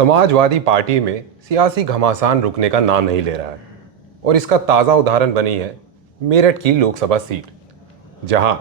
Samajwadi party में सियासी घमासान रुकने का नाम नहीं ले रहा है और इसका ताज़ा उदाहरण बनी है मेरठ की लोकसभा सीट, जहां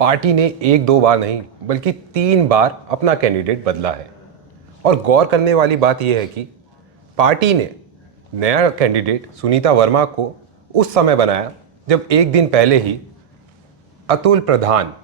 पार्टी ने एक दो बार नहीं बल्कि 3 बार अपना कैंडिडेट बदला है। और गौर करने वाली बात यह है कि पार्टी ने नया कैंडिडेट सुनीता वर्मा को उस समय बनाया जब एक दिन पहले ही अतुल प्रधान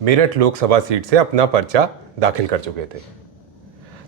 मेरठ लोकसभा सीट से अपना पर्चा दाखिल कर चुके थे।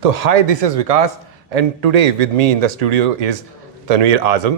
तो hi, this is Vikas and today with me in the studio is Tanveer Azam.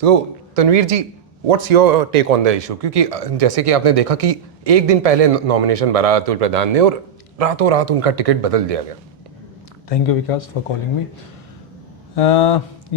तो Tanveer ji, what's your take on the issue? क्योंकि जैसे कि आपने देखा कि एक दिन पहले नॉमिनेशन भरा अतुल प्रधान ने और रातों रात उनका टिकट बदल दिया गया। Thank you Vikas for calling me.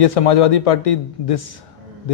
ये Samajwadi party they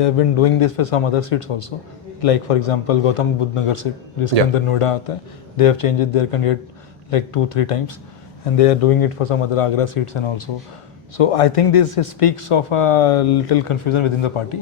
have been doing this for some other seats also, like for example Gautam Buddh Nagar seat जिसके अंदर नोएडा आता है, they have changed their candidate like 2-3 times, and they are doing it for some other Agra seats and also. So I think this speaks of a little confusion within the party.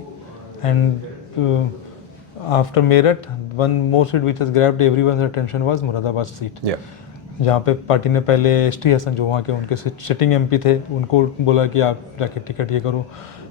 And after Meerut, one more seat which has grabbed everyone's attention was Muradabad seat. Yeah. जहाँ पे party ने पहले ST Hasan जो वहाँ के उनके sitting MP थे उनको बोला कि आप जाके टिकट ये करो।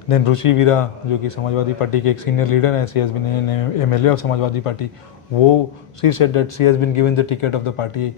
देन रुचि वीरा जो कि समाजवादी पार्टी के एक सीनियर लीडर हैं, she has been MLA of Samajwadi party, वो she said that she has been given the ticket of the party.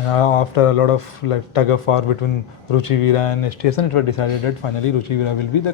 After a lot of like tug of war between Ruchi Veera and ST Hasan, it was decided that finally Ruchi Veera will be the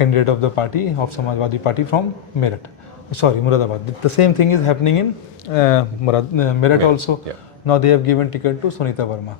candidate of the party of Samajwadi Party from Muradabad. The same thing is happening in Meerut also. Yeah. Now they have given ticket to Sunita Verma.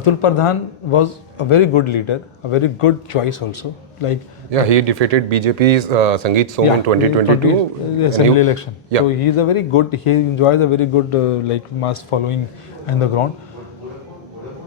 Atul Pradhan was a very good leader, a very good choice also. He defeated BJP's Sangeet Som in 2022 assembly election. Yeah. So he is a very good. He enjoys a very good mass following in the ground.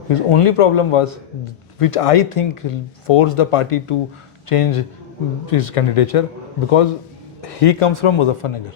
His only problem was, which I think forced the party to change his candidature, because he comes from Muzaffarnagar,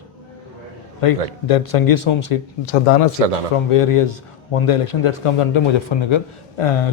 right? That Sangeet Som seat, Sardana seat, from where he has won the election, that comes under Muzaffarnagar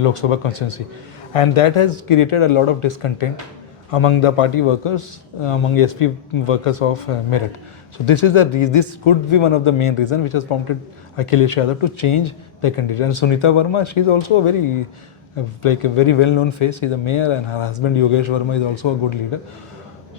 Lok Sabha constituency, and that has created a lot of discontent among the party workers, among SP workers of Meerut. So this could be one of the main reasons which has prompted Akhilesh Yadav to change the candidate. And Sunita Verma, she is also a very well-known face. She is a mayor, and her husband Yogesh Verma is also a good leader.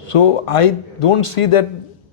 So I don't see that.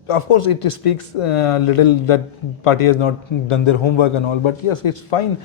Of course, it speaks a little that party has not done their homework and all. But yes, it's fine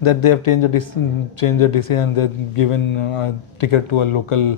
that they have changed the decision and they've given a ticket to a local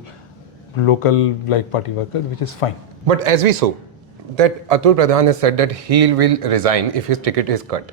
party worker, which is fine. But as we saw, that Atul Pradhan has said that he will resign if his ticket is cut.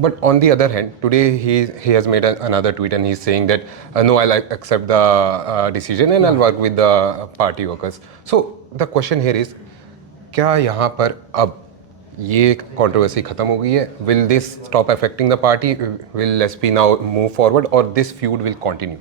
But on the other hand, today he has made another tweet and he's saying that no, I'll accept the decision and I'll work with the party workers. So the question here is, क्या यहाँ पर अब ये controversy खत्म हो गई है? Will this stop affecting the party? Will SP now move forward or this feud will continue?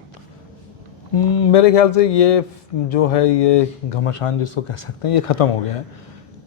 मेरे ख्याल से ये जो है, ये घमासान जिसको कह सकते हैं, ये ख़त्म हो गया है,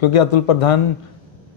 क्योंकि अतुल प्रधान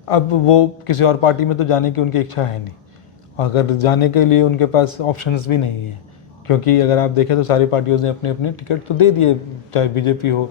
अब वो किसी और पार्टी में तो जाने की उनकी इच्छा है नहीं, अगर जाने के लिए उनके पास ऑप्शंस भी नहीं है, क्योंकि अगर आप देखें तो सारी पार्टियों ने अपने अपने टिकट तो दे दिए, चाहे बीजेपी हो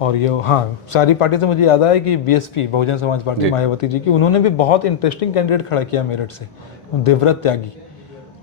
और ये हो। हाँ, सारी पार्टी से मुझे याद आया कि BSP बहुजन समाज पार्टी मायावती जी की, उन्होंने भी बहुत इंटरेस्टिंग कैंडिडेट खड़ा किया मेरठ से, देवव्रत त्यागी।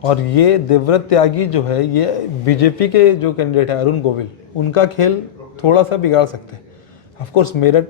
और ये देवव्रत त्यागी जो है, ये बीजेपी के जो कैंडिडेट है अरुण गोविल, उनका खेल थोड़ा सा बिगाड़ सकते हैं। ऑफकोर्स मेरठ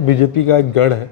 बीजेपी का एक गढ़ है,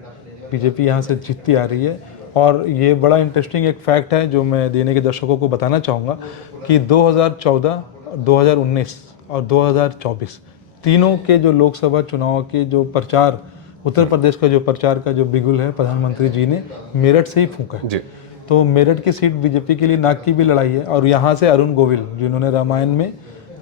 बीजेपी यहाँ से जीतती आ रही है। और ये बड़ा इंटरेस्टिंग एक फैक्ट है जो मैं देने के दर्शकों को बताना चाहूँगा कि 2014, 2019 और 2024 तीनों के जो लोकसभा चुनाव के जो प्रचार, उत्तर प्रदेश का जो प्रचार का जो बिगुल है, प्रधानमंत्री जी ने मेरठ से ही फूंका है। तो मेरठ की सीट बीजेपी के लिए नाक की भी लड़ाई है। और यहाँ से अरुण गोविल, जिन्होंने रामायण में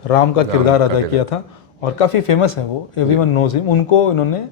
राम का किरदार अदा किया था और काफ़ी फेमस है वो, एवरीवन नोज हिम, उनको इन्होंने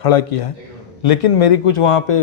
खड़ा किया है। लेकिन मेरी कुछ वहाँ पे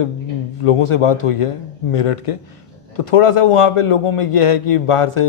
लोगों से बात हुई है मेरठ के, तो थोड़ा सा वहाँ पे लोगों में ये है कि बाहर से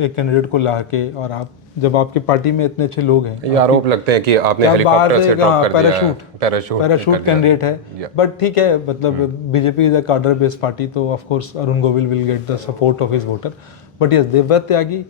एक कैंडिडेट को ला के, और आप जब आपकी पार्टी में इतने अच्छे लोग हैं, ये आरोप लगते हैं कि आपने हेलीकॉप्टर से ड्रॉप कर दिया, पैराशूट कैंडिडेट है। बट ठीक है, मतलब बीजेपी इज अ कार्डर बेस्ड पार्टी, तो of course Arun Govil will get the support of his voter. But yes, Devvrat Tyagi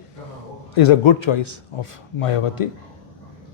is a good choice of Mayawati.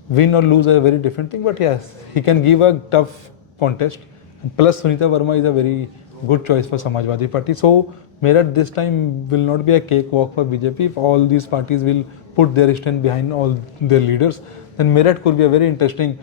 Win or lose are a very different thing, but yes, he can give a tough contest. And plus, Sunita Verma is a very good choice for Samajwadi Party. So, Meerut this time will not be a cakewalk for BJP. If all these parties will put their stand behind all their leaders, then Meerut could be a very interesting,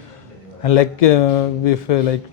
and like if like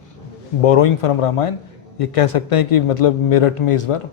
borrowing from Ramayana, ये कह सकते हैं कि मतलब मेरठ में इस बार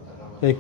एक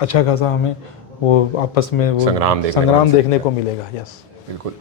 अच्छा खासा हमें वो आपस में वो संग्राम देखने को मिलेगा। यस, बिल्कुल।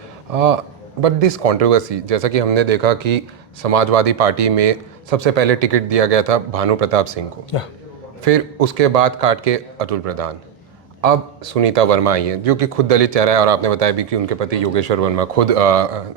बट दिस कंट्रोवर्सी, जैसा कि हमने देखा कि समाजवादी पार्टी में सबसे पहले टिकट दिया गया था भानु प्रताप सिंह को, फिर उसके बाद काट के अतुल प्रधान, अब सुनीता वर्मा आई है जो कि खुद दलित चेहरा है, और आपने बताया भी कि उनके पति योगेश्वर वर्मा खुद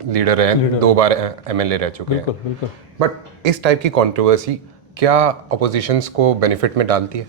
लीडर हैं, 2 बार एमएलए रह चुके हैं। बिल्कुल। बट इस टाइप की कंट्रोवर्सी क्या अपोजिशंस को बेनिफिट में डालती है?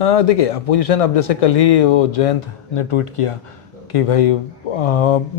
देखिए, अपोजिशन, अब जैसे कल ही वो जयंत ने ट्वीट किया कि भाई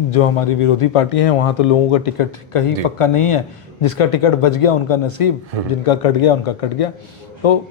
जो हमारी विरोधी पार्टी है वहाँ तो लोगों का टिकट कहीं पक्का नहीं है, जिसका टिकट बच गया उनका नसीब, जिनका कट गया उनका कट गया। तो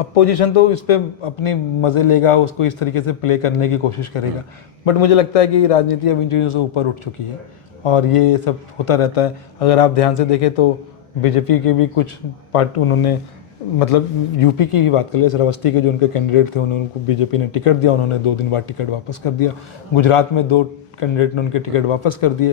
अपोजिशन तो इस पर अपनी मज़े लेगा, उसको इस तरीके से प्ले करने की कोशिश करेगा। बट मुझे लगता है कि राजनीति अब इन चीज़ों से ऊपर उठ चुकी है और ये सब होता रहता है। अगर आप ध्यान से देखें तो बीजेपी के भी कुछ पार्टी, उन्होंने मतलब यूपी की ही बात कर ले, श्रावस्ती के जो उनके कैंडिडेट थे उनको बीजेपी ने टिकट दिया, उन्होंने 2 दिन बाद टिकट वापस कर दिया। गुजरात में 2 कैंडिडेट ने उनके टिकट वापस कर दिए।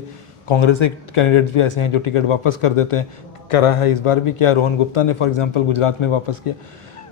कांग्रेस के कैंडिडेट्स भी ऐसे हैं जो टिकट वापस कर देते हैं, करा है इस बार भी किया। रोहन गुप्ता ने फॉर एग्जांपल गुजरात में वापस किया।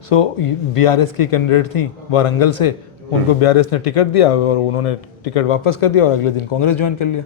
सो बीआरएस की कैंडिडेट थी वारंगल से, उनको बीआरएस ने टिकट दिया और उन्होंने टिकट वापस कर दिया और अगले दिन कांग्रेस ज्वाइन कर लिया।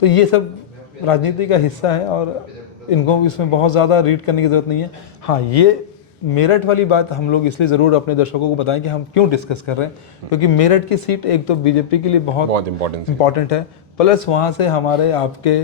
तो ये सब राजनीति का हिस्सा है और इनको इसमें बहुत ज़्यादा रीड करने की ज़रूरत नहीं है। हाँ, ये मेरठ वाली बात हम लोग इसलिए ज़रूर अपने दर्शकों को बताएं कि हम क्यों डिस्कस कर रहे हैं, क्योंकि मेरठ की सीट एक तो बीजेपी के लिए बहुत इम्पॉर्टेंट है, प्लस वहाँ से हमारे आपके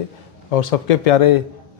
और सबके प्यारे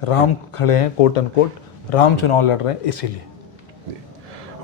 राम खड़े हैं, कोट अनकोट राम चुनाव लड़ रहे हैं, इसीलिए।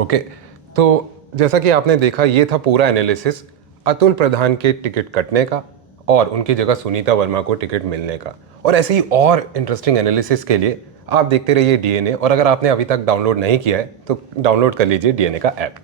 ओके, तो जैसा कि आपने देखा, ये था पूरा एनालिसिस अतुल प्रधान के टिकट कटने का और उनकी जगह सुनीता वर्मा को टिकट मिलने का। और ऐसे ही और इंटरेस्टिंग एनालिसिस के लिए आप देखते रहिए डीएनए, और अगर आपने अभी तक डाउनलोड नहीं किया है तो डाउनलोड कर लीजिए डीएनए का ऐप।